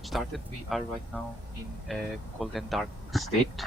aircraft started. We are right now in a golden dark state.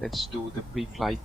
Let's do the pre-flight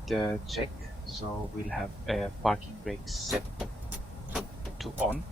check. So we'll have a parking brake set to on,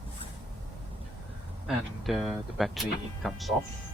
and the battery comes off.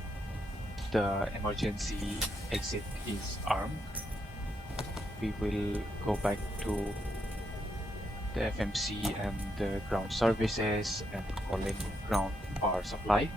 The emergency exit is armed. We will go back to the FMC and the ground services and calling ground power supply.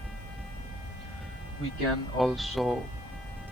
We can also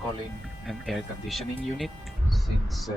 call in an air conditioning unit, since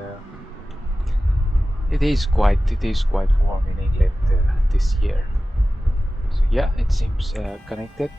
it is quite warm in England this year. So yeah, it seems connected.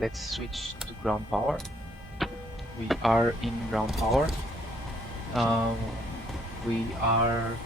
Let's switch to ground power. We are in ground power. We are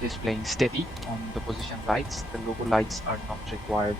displaying steady on the position lights. The logo lights are not required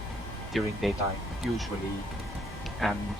during daytime usually. And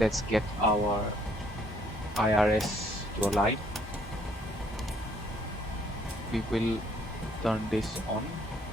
let's get our IRS to align. We will turn this on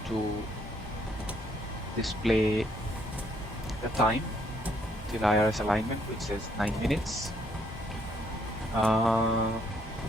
to display the time till IRS alignment, which says 9 minutes.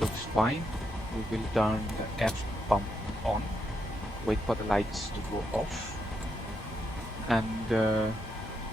Looks fine. We will turn the F pump on, wait for the lights to go off, and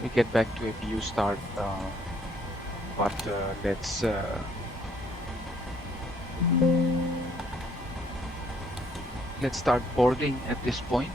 we get back to APU start, but let's start boarding at this point.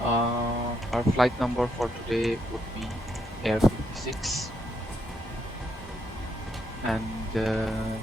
Our flight number for today would be Air 56, and we'll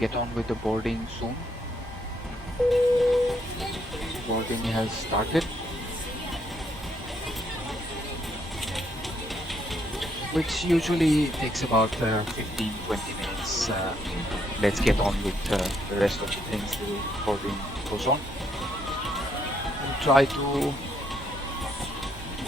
get on with the boarding soon. Boarding has started, which usually takes about 15-20 minutes. Let's get on with the rest of the things the boarding goes on. We'll try to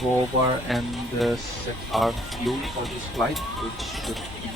go over and set our fuel for this flight, which should be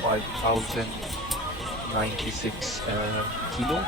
5,096 kilo.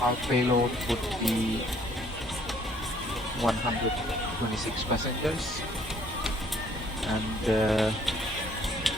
Our payload would be 126 passengers, and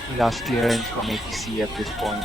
we'll ask clearance from ATC at this point.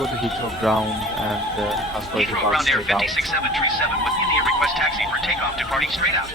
Go to Heathrow ground and ask for Heathrow ground Air 56737 with India request taxi for takeoff departing straight out.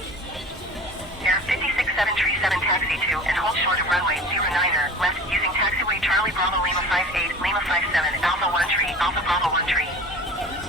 Air 56737 taxi to and hold short of runway 09er left using taxiway Charlie Bravo Lima 58 Lima 57 Alpha 1 tree Alpha Bravo 1 tree.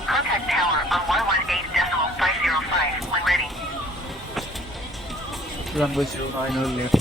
Contact tower on 118.505 when ready. Runway 09er left.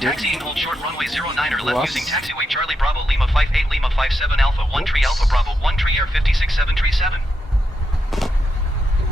Taxi and hold short runway 09er left using taxiway Charlie Bravo Lima 58 Lima 57 Alpha 1 tree Alpha Bravo 1 tree Air 56737.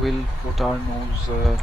We'll put our nose to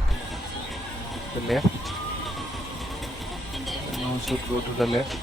the left. The nose should go to the left.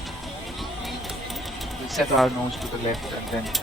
We'll set our nose to the left, and then it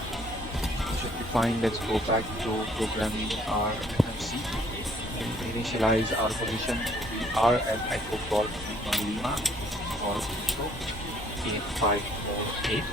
should be fine. Let's go back to programming our FMC. We'll initialize our position. We are at Echo Golf Lima or in 548,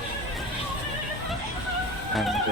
and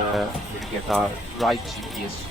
we'll get our right GPS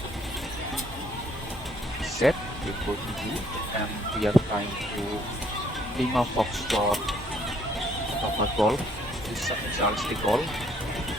set. We'll go to route, and we are flying to Lima Foxtrot Papa Golf. This is our stick golf,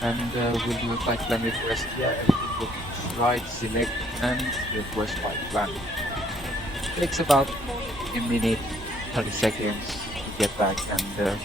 and we'll do a flight plan request here. Everything looks right. Select and request flight plan. Takes about a minute 30 seconds to get back, and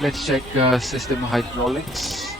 let's check system hydraulics.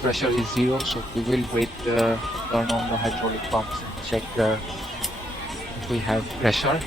Pressure is 0, so we will wait, turn on the hydraulic pumps and check if we have pressure.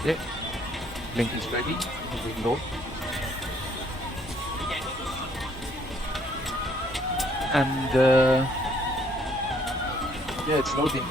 Okay, blink is ready. We will load, and yeah, it's loading.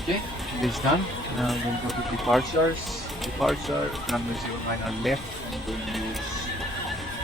Okay, it is done. Now we'll go to departures. Departure, runway 09er left, and we'll use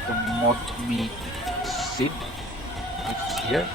the ModMe SID, which is here.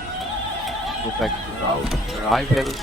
Go back to route, arrivals.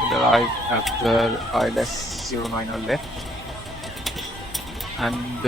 We'll arrive after ILS 09er left, and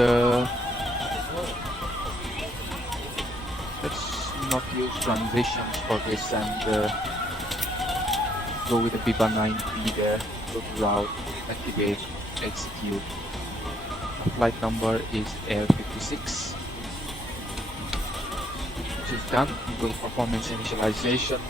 let's not use transitions for this, and go with the BIPA 9P there, go to route, activate, execute. The flight number is Air 56, which is done. We go to performance initialization.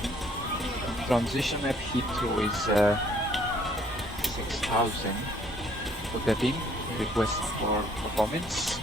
Transition at Heathrow is 6000. Put that in, request for performance.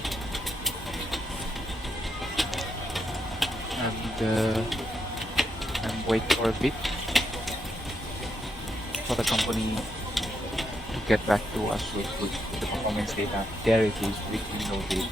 And wait for a bit for the company to get back to us with the performance data. There it is, weekly loaded,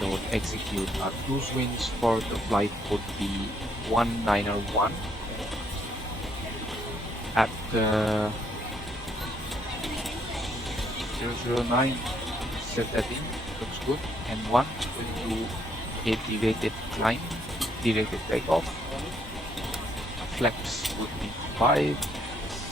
load, execute. Our cruise winds for the flight would be 191 at 009. Set that in, looks good. And 1 will do a derated climb, derated takeoff. Flaps would be 5,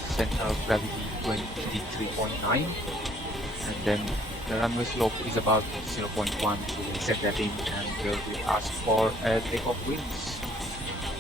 center of gravity 23.9, and then the runway slope is about 0.1, so we set that in, and we ask for takeoff winds.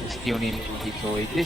Let's tune in to Heathrow 80.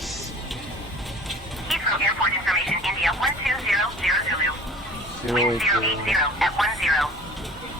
Heathrow Airport information, India 12000 Zulu. Wind 080 at 10.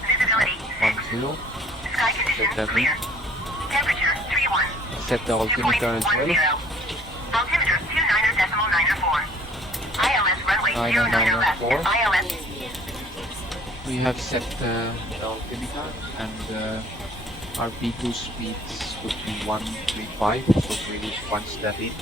Visibility 6. Sky conditions clear. Temperature 31. Set the altimeter as well. Altimeter 29.94. ILS runway 09 left. ILS. We have set the altimeter, and our B2 speeds would be 135, so we will punch that in.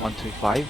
135.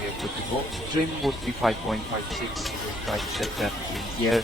We are good to go. Trim would be 5.56. We'll try to set that in here.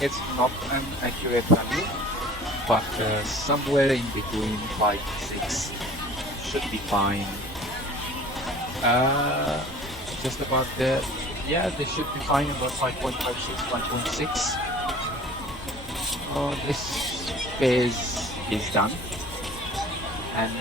It's not an accurate value, but somewhere in between 5 and 6 should be fine. Just about there. Yeah, they should be fine, about 5.56, 1.6. This phase is done, and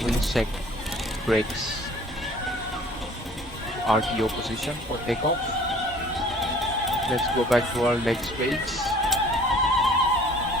we'll check brakes RTO position for takeoff. Let's go back to our legs page,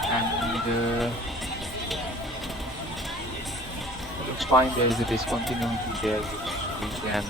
and it looks fine. There is a discontinuity there which we can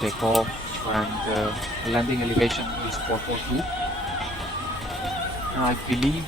take off, and the landing elevation is 442, and I believe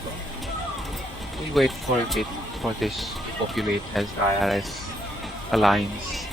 we wait for a bit for this to populate as the IRS aligns.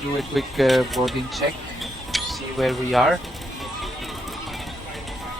Do a quick boarding check, see where we are.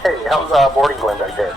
Hey, how's boarding going back there?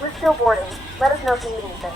We're still boarding. Let us know if you need anything.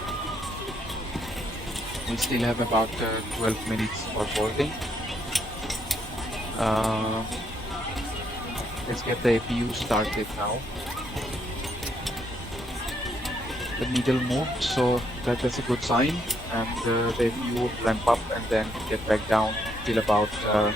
We still have about 12 minutes for boarding. Let's get the APU started now. The needle moved, so that's a good sign, and the APU will ramp up and then get back down till about a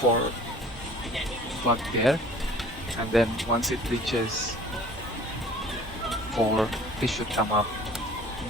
4 plug there, and then once it reaches 4, this should come up.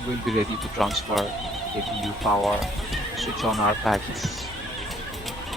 We'll be ready to transfer APU power, switch on our packs,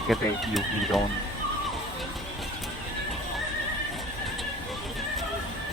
get the APU feed on.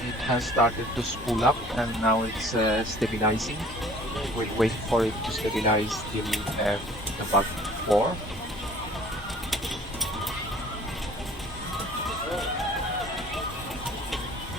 It has started to spool up, and now it's stabilizing. We'll wait for it to stabilize till about 4.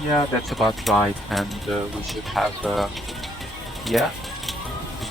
Yeah, that's about right, and we should have yeah,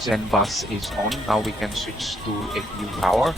Zen bus is on. Now we can switch to APU power.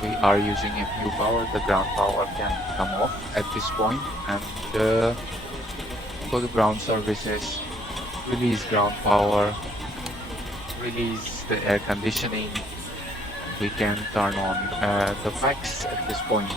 We are using APU power. The ground power can come off at this point, and go to ground services, release ground power, release the air conditioning. We can turn on the packs at this point.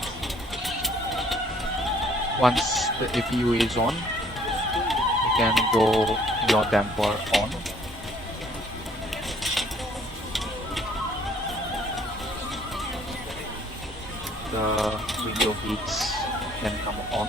Once the APU is on, we can go yaw damper on. The window heats can come on.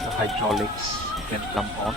The hydraulics can come on.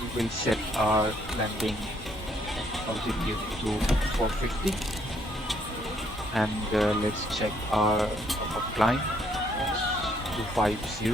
We will set our landing altitude to 450. and let's check our climb 250.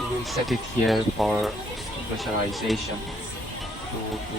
We will set it here for pressurization to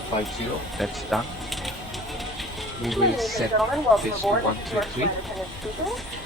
250. That's done. We will set this to 133.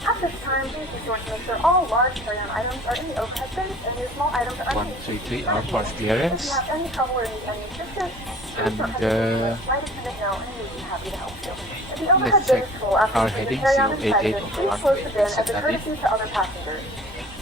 At this time, please be sure to make sure all large carry-on items are in the overhead bins and your small items are 133, our first clearance. If you have any trouble or need any assistance, And flight attendant know and we'd be happy to help you. If the overhead let's bin check is full after our you heading carry-on is 088 tested, on the please runway. close the bin Set as a that in. courtesy to other passengers.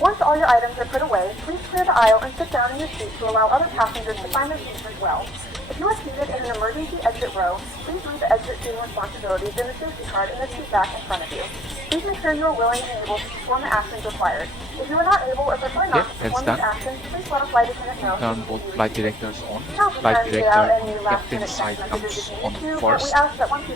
Once all your items are put away, please clear the aisle and sit down in your seat to allow other passengers to find their seats as well. If you are seated in an emergency exit row, please read the exit scene responsibilities in the safety card in the seat back in front of you. Please make sure you are willing and able to perform the actions required. If you are not able or prefer not to perform these actions, please let a flight attendant know. Turn both flight directors on. Now, if you Flight plan to get out director any last-minute captain's side text comes messages if you on need to, but first. we ask that once you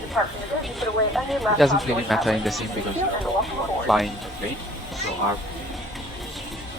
depart from the gate, you put away any It laptop doesn't really or matter in tablet. the scene because Thank you, and welcome aboard. flying the plane. So our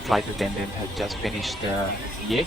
flight attendant has just finished the PA,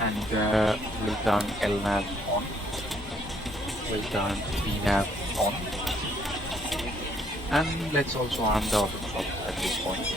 and we'll turn LNAV on. We'll turn PNAV on. And let's also arm the auto throttle at this point.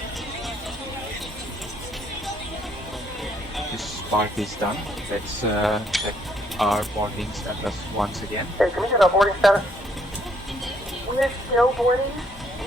This part is done. Let's check our boarding status once again. Hey, can we get a boarding status? We're still boarding.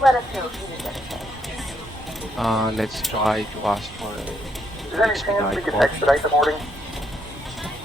Let us know if you need anything. Let's try to ask for a Is there any chance we expedite could board. expedite the boarding?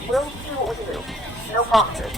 We'll see what we can do. No promises.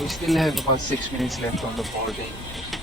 We still have about 6 minutes left on the boarding,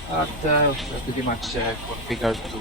but we're pretty much configured to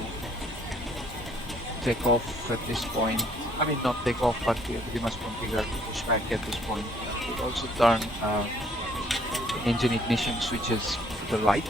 take off at this point. I mean, not take off, but we're pretty much configured to push back at this point. We'll also turn engine ignition switches to the right.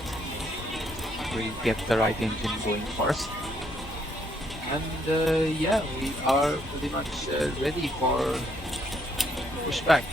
We'll get the right engine going first. And yeah, we are pretty much ready for pushback.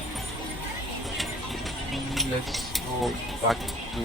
Let's go back to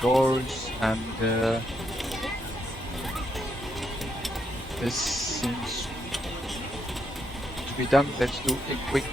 doors, and this seems to be done. Let's do a quick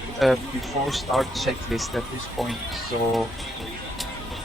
before start checklist at this point. So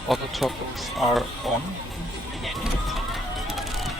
auto throttles are on,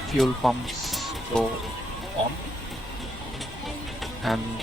fuel pumps go on, and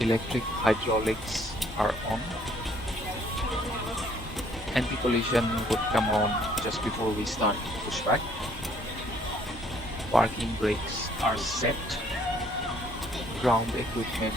electric hydraulics are on. Anti-collision would come on just before we start pushback. Parking brakes are set. Ground equipment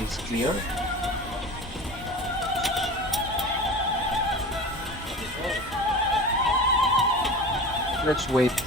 is clear. Let's wait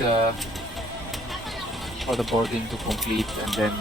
for the boarding to complete, and then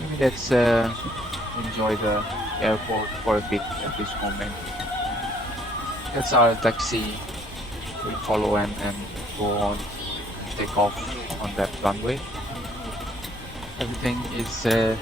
maybe let's enjoy the airport for a bit at this moment. That's our taxi. We'll follow and go on, take off on that runway. Everything is good.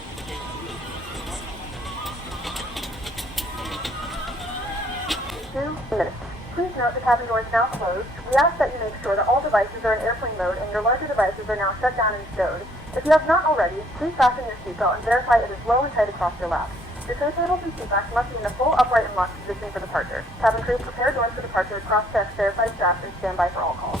Please note the cabin door is now closed. We ask that you make sure that all devices are in airplane mode and your larger devices are now shut down and stowed. If you have not already, please fasten your seatbelt and verify it is low and tight across your lap. Your tray tables and seatbacks must be in a full upright and locked position for departure. Cabin crew, prepare doors for departure, cross-check, verify straps, and stand by for all calls.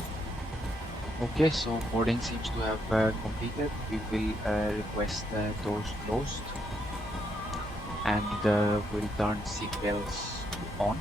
Okay, so boarding seems to have completed. We will request doors closed, and we'll turn seatbelts on.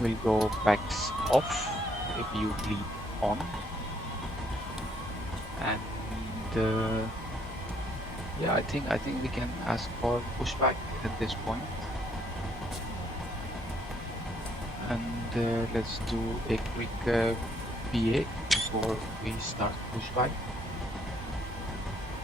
We'll go backs off, APU bleed on, and yeah, I think we can ask for pushback at this point. And let's do a quick PA before we start pushback.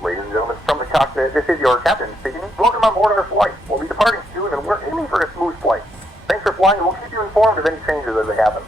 Ladies and gentlemen, from the cockpit, this is your captain speaking. Welcome on board our flight. We'll be departing soon, and we're aiming for a smooth flight. Thanks for flying, and we'll keep you informed of any changes as they happen.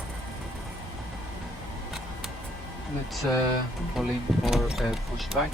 Let's call in for a pushback.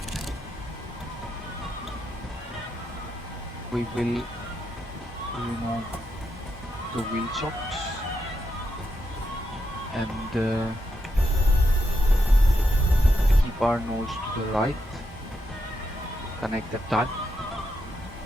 We will remove the wheel chocks and keep our nose to the right. connected done.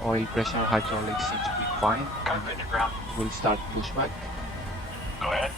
Oil pressure hydraulics seems to be fine. Cockpit to ground. We'll start pushback. Go ahead.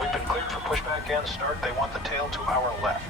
We've been cleared for pushback and start. They want the tail to our left.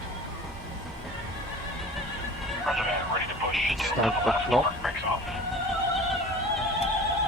Roger that. Ready to push. Tail Start to the left. clock. Brakes off.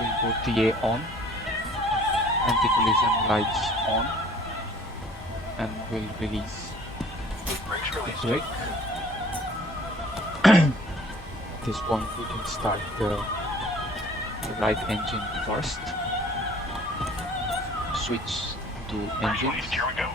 We'll go TA on. Anti-collision lights on. And we'll release Brakes the released. brake. At this point we can start the right engine first. Switch to Brakes engines. released. Here we go.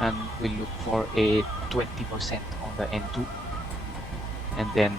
And we'll look for a 20% on the N2 and then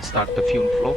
start the fuel flow.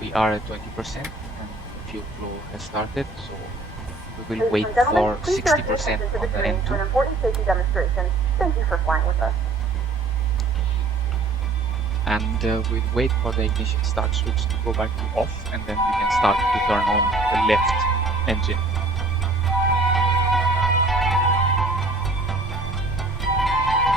We are at 20% and the fuel flow has started, so we will wait Ladies and gentlemen, for please direct your 60% attention to on the the screen for an N2 important safety demonstration. Thank you for flying with us. and we'll wait for the ignition start switch to go back to off, and then we can start to turn on the left engine.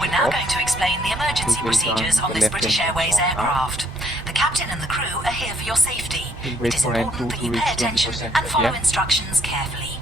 We're now going to explain the emergency procedures on this British Airways aircraft. The captain and the crew are here for your safety. It is important that you pay attention and follow instructions carefully.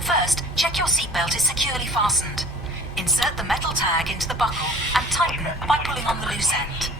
First, check your seatbelt is securely fastened. Insert the metal tag into the buckle and tighten by pulling on the loose end.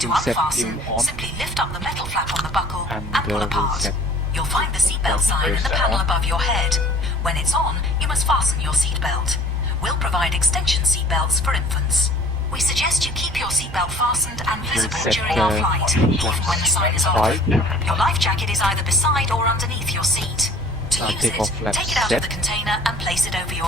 To unfasten, simply lift up the metal flap on the buckle and pull apart. You'll find the seatbelt sign in the panel above your head. When it's on, you must fasten your seatbelt. We'll provide extension seatbelts for infants. We suggest you keep your seatbelt fastened and visible during our flight, even when the sign is off. Your life jacket is either beside or underneath your seat. To use it, take it out of the container and place it over your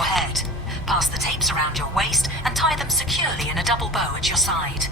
head. Pass the tapes around your waist and tie them securely in a double bow at your side.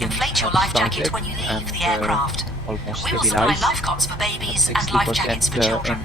Inflate your life jacket when you leave the aircraft. We will supply life cots for babies and life jackets for children.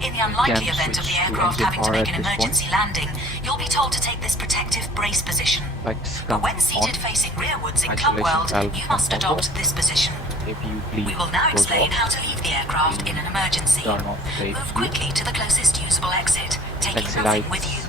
In the unlikely event of the aircraft having to make an emergency landing, you'll be told to take this protective brace position. But when seated facing rearwards in Club World, you must adopt this position. We will now explain how to leave the aircraft in an emergency. Move quickly to the closest usable exit, taking nothing with you.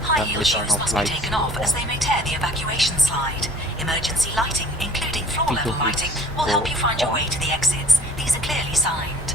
High heel shoes must be taken off as they may tear the evacuation slide. Emergency lighting, including floor level lighting, will help you find your way to the exits. These are clearly signed.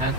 And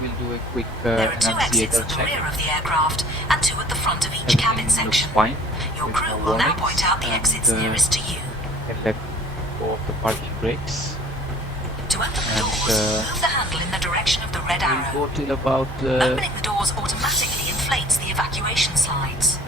we'll do a quick There are 2 exits annunciator at the check. rear of the aircraft and 2 at the front of each cabin section. Fine. Your With crew no will now warnings, point out the exits and, nearest to you. And let go of the parking brakes. To open the and, doors, move the handle in the direction of the red We'll arrow. go till about Opening the doors automatically inflates the evacuation slides.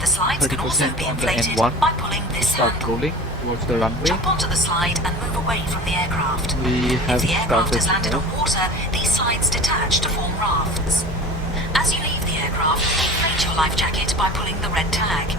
The slides can also 30% be on the inflated N1. by pulling this Start handle. rolling towards the runway. Jump onto the slide and move away from the aircraft. We If have the aircraft started has landed to on water, these slides detach to form rafts. As you leave the aircraft, inflate your life jacket by pulling the red tag.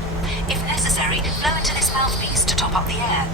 If necessary, blow into this mouthpiece to top up the air.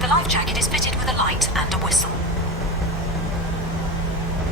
The life jacket is fitted with a light and a whistle.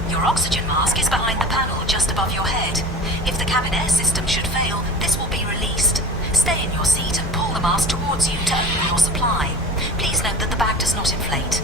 Your oxygen mask is behind the panel just above your head. If the cabin air system should fail, this will be released. Stay in your seat and pull the mask towards you to open your supply. Please note that the bag does not inflate.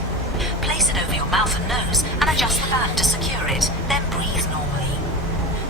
Place it over your mouth and nose and adjust the band to secure it, then breathe normally.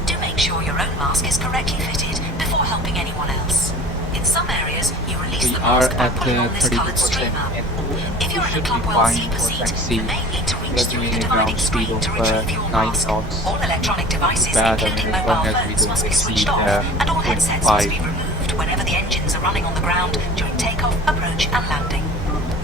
Do make sure your own mask is correctly fitted before helping anyone else. In some areas, you release We the are mask by at pulling on this coloured 30% streamer. and If you're in a should be Club World fine sleeper for seat, taxi. you may need to We are reach through doing the a dividing ground speed screen to of retrieve your 9 mask. knots. All electronic devices, Bad, including and as mobile long as we phones, don't must be switched exceed, off, and all headsets 25. must be removed whenever the engines are running on the ground during takeoff, approach, and landing.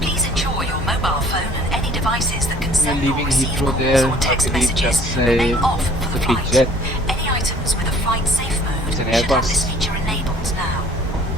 Please ensure your mobile phone and any devices that can We are send or leaving receive Heathrow calls there. or I text believe messages that's remain off for the a big flight. jet. Any items with a flight safe mode It's an should have Airbus. this feature enabled now.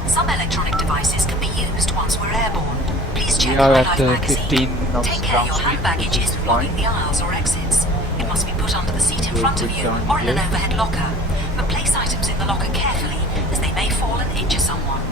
Some electronic devices can be used once we're airborne. Please check We are your at life magazine. 15 knots Take care your ground hand speed, baggage which is isn't blocking fine. the aisles or exits. It must be put under the seat in We'll front of put you down or in an here. overhead locker. But place items in the locker carefully, as they may fall and injure someone.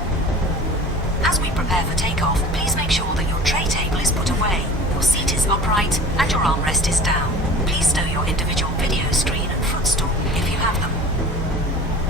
As we prepare for takeoff, please make sure that your tray table is put away, your seat is upright, and your armrest is down. Please stow your individual video screen and footstool if you have them.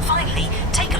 Finally, take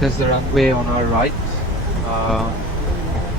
There's the runway on our right.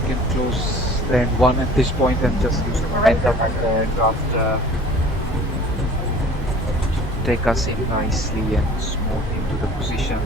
You can close lane 1 at this point and just use the momentum of the aircraft to take us in nicely and smooth into the position.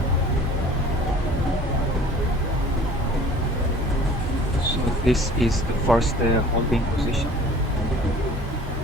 So this is the first holding position.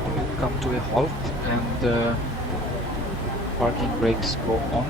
We'll come to a halt and parking brakes go on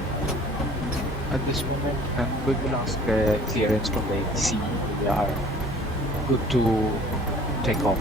at this moment, and we will ask clearance from the ATC. We are good to take off.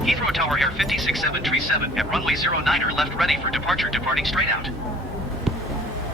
Heathrow Tower Air 56737 at runway 09er left ready for departure, departing straight out.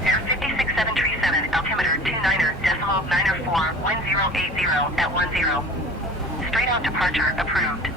Air 56737, altimeter 29er, decimal 904, 1080 at 10. Straight out departure approved.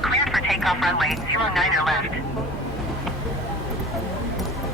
Cleared for takeoff runway 09er left.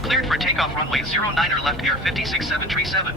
Cleared for takeoff runway 09er left Air 56737.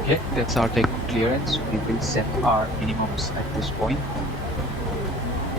Okay, that's our takeoff clearance. We will set our minimums at this point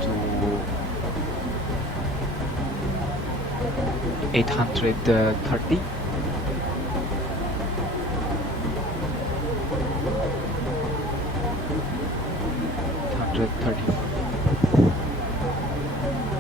to 830.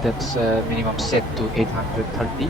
That's minimum set to 830.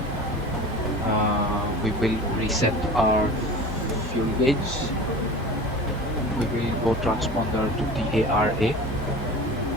We will reset our fuel gauge. We will go transponder to DARA.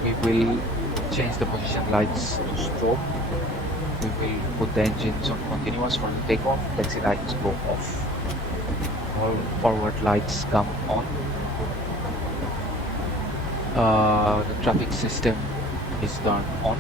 We will change the position lights to strobe. We will put the engines on continuous for the takeoff. Taxi lights go off. All forward lights come on. The traffic system is turned on.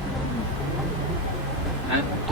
And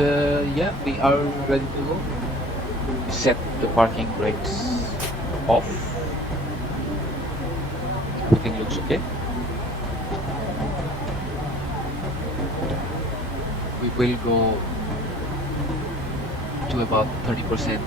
yeah, we are ready to go. Set the parking brakes off. Everything looks okay. We will go to about 30%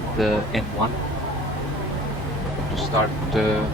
N1 to start the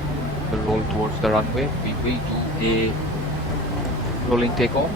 roll towards the runway. We will do a rolling takeoff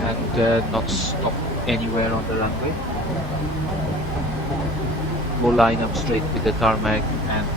and not stop anywhere on the runway. Go line up straight with the tarmac and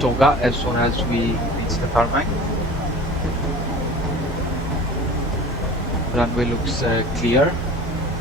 toga as soon as we reach the tarmac. Runway looks clear.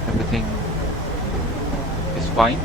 Everything is fine.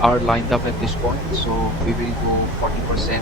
Are lined up at this point, so we will go 40%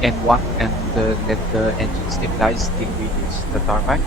N1 and let the engine stabilize till we reach the tarmac.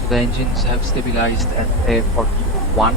So the engines have stabilized at a 41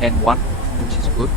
N1, which is good.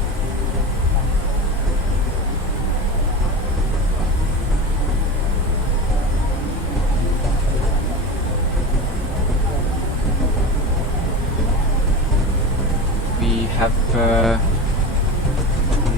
Have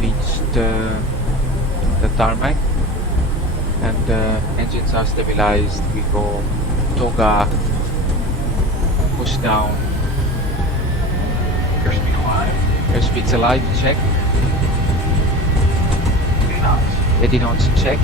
reached the tarmac and engines are stabilized. We go toga, push down. Airspeed alive. Airspeed's alive, check. 80 knots, check.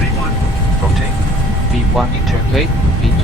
V1, rotate. V1, rotate. V2.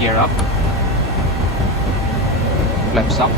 Gear up, flaps up,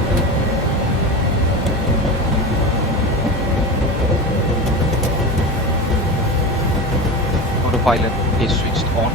autopilot is switched on,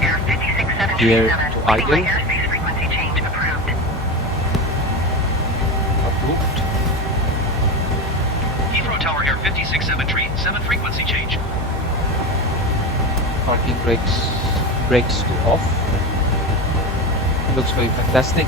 Air 56737, gear to idle, airspace frequency change approved. approved, Heathrow Tower Air 56737 frequency change. parking brakes to off. Looks very fantastic.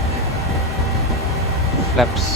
Flaps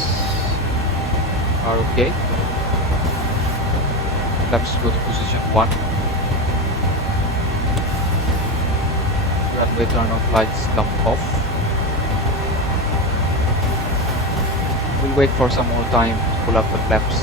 are okay. Flaps go to position 1. runway turn off lights come off. We'll wait for some more time to pull up the flaps.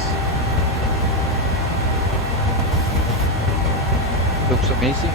Looks amazing.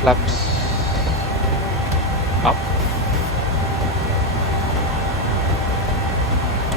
Flaps up.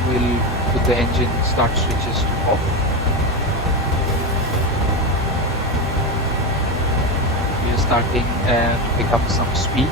We'll put the engine start switches to off. We are starting to pick up some speed.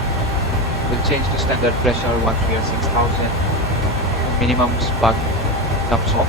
We'll change to standard pressure once we are 6,000. Minimum spark comes off.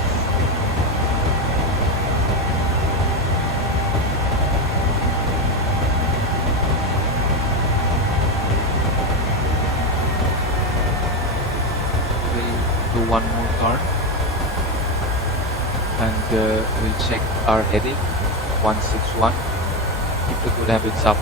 We'll do one more turn and we'll check our heading 161. Keep the good habits up.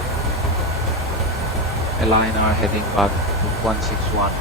Align our heading back to 161.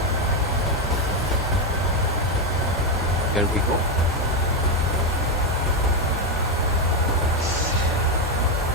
There we go.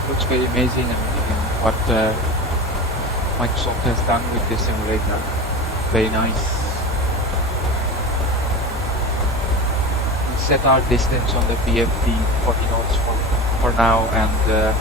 Looks very amazing, and what Microsoft has done with this simulator. Very nice. We set our distance on the PFD 40 knots for now, and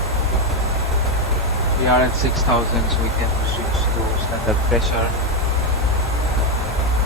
we are at 6,000, so we can switch to standard pressure,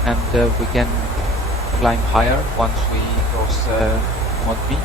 and we can climb higher once we cross mod B.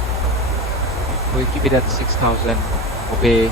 We'll keep it at 6,000, obey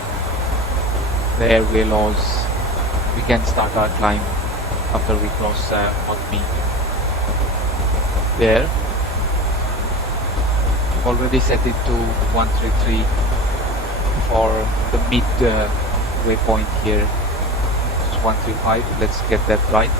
the airway laws. We can start our climb after we cross mod B. There. Already set it to 133 for the mid waypoint here. It's 135. Let's get that right.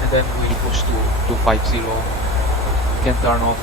And then we push to 250. You can turn off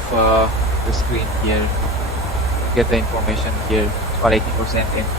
the screen here, get the information here. It's about 80% N2,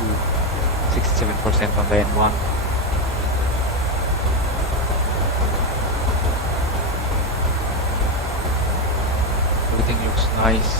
67% on the N1. Everything looks nice.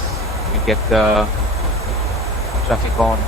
We get the traffic on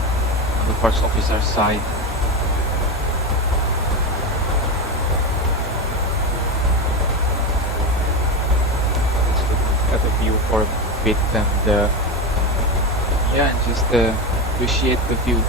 the first officer's side. At the view for a bit, and yeah, and just appreciate the view.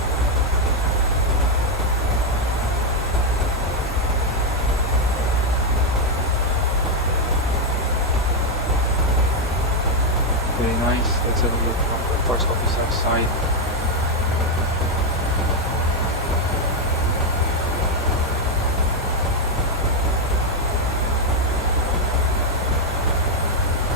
Very nice. Let's have a look from the first officer's side.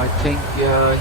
I think,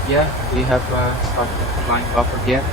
yeah, we have started to climb up again,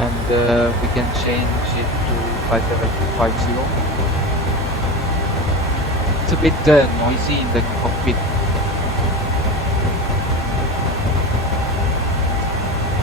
and we can change it to flight level 250. It's a bit noisy in the cockpit.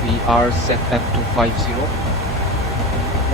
We are set at 250.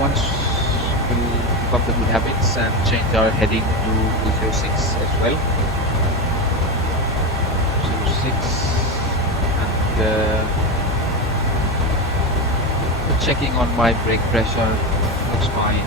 Once we pick up the good habits and change our heading to 06 as well. 06. Checking on my brake pressure, looks fine.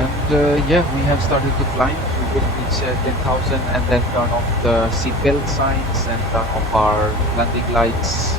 And yeah, we have started to climb. We will reach 10,000 and then turn off the seatbelt signs and turn off our landing lights.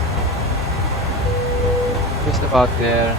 Just about there.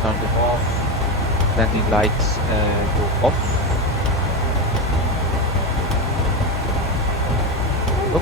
Turn them off. Landing lights go off.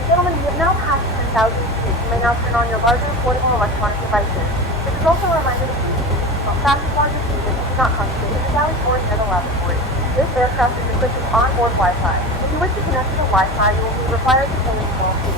Gentlemen, we have now passed 10,000 feet. You may now turn on your larger portable electronic devices. This is also a reminder to please don't fasten while you're seated and do not congregate in the galley floor near the lavatory. This aircraft is equipped with onboard Wi-Fi. If you wish to connect to the Wi-Fi, you will be required to pay a small fee.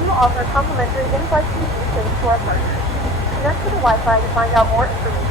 We do offer complimentary in-flight TV thanks to our partners. Connect to the Wi-Fi to find out more information.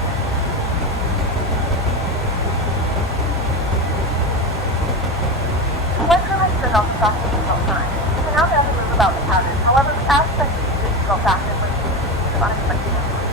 The flight crew has turned off the fasten seatbelt sign. Now they have to move about the cabin. However, we ask that you use your seatbelt fasten when you receive unexpected injuries.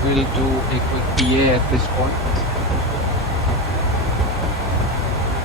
We will do a quick PA at this point.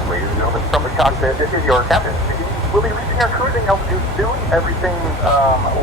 Ladies and gentlemen, from the cockpit, this is your captain speaking. We'll be reaching our cruising altitude soon. Everything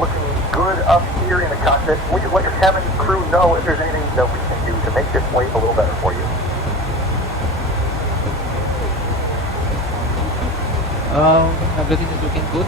looking good up here in the cockpit. We'll just let your cabin crew know if there's anything that we can do to make this flight a little better for you. Everything is looking good.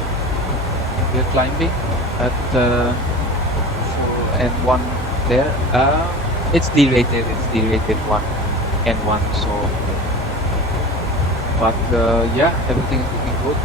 We are climbing at N1 there. It's derated. It's derated N1. So, but yeah, everything is looking good.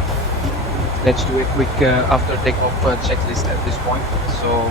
Let's do a quick after takeoff checklist at this point. So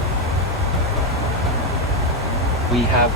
we have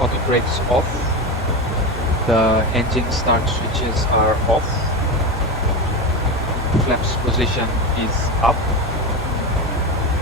auto brakes off. The engine start switches are off. Flaps position is up.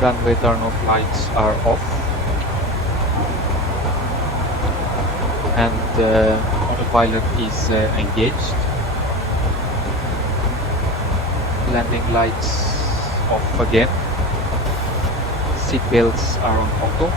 Runway turn-off lights are off. And autopilot is engaged. Landing lights off again. Seat belts are on auto.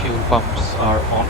Fuel pumps are on.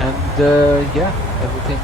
And yeah, everything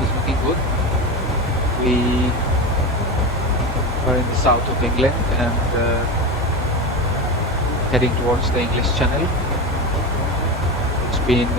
is looking good. We are in the south of England and heading towards the English Channel. It's been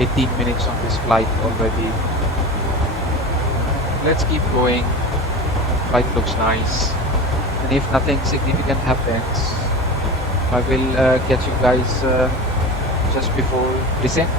18 minutes on this flight already. Let's keep going. Flight looks nice. And if nothing significant happens, I will catch you guys just before descent.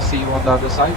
See you on the other side.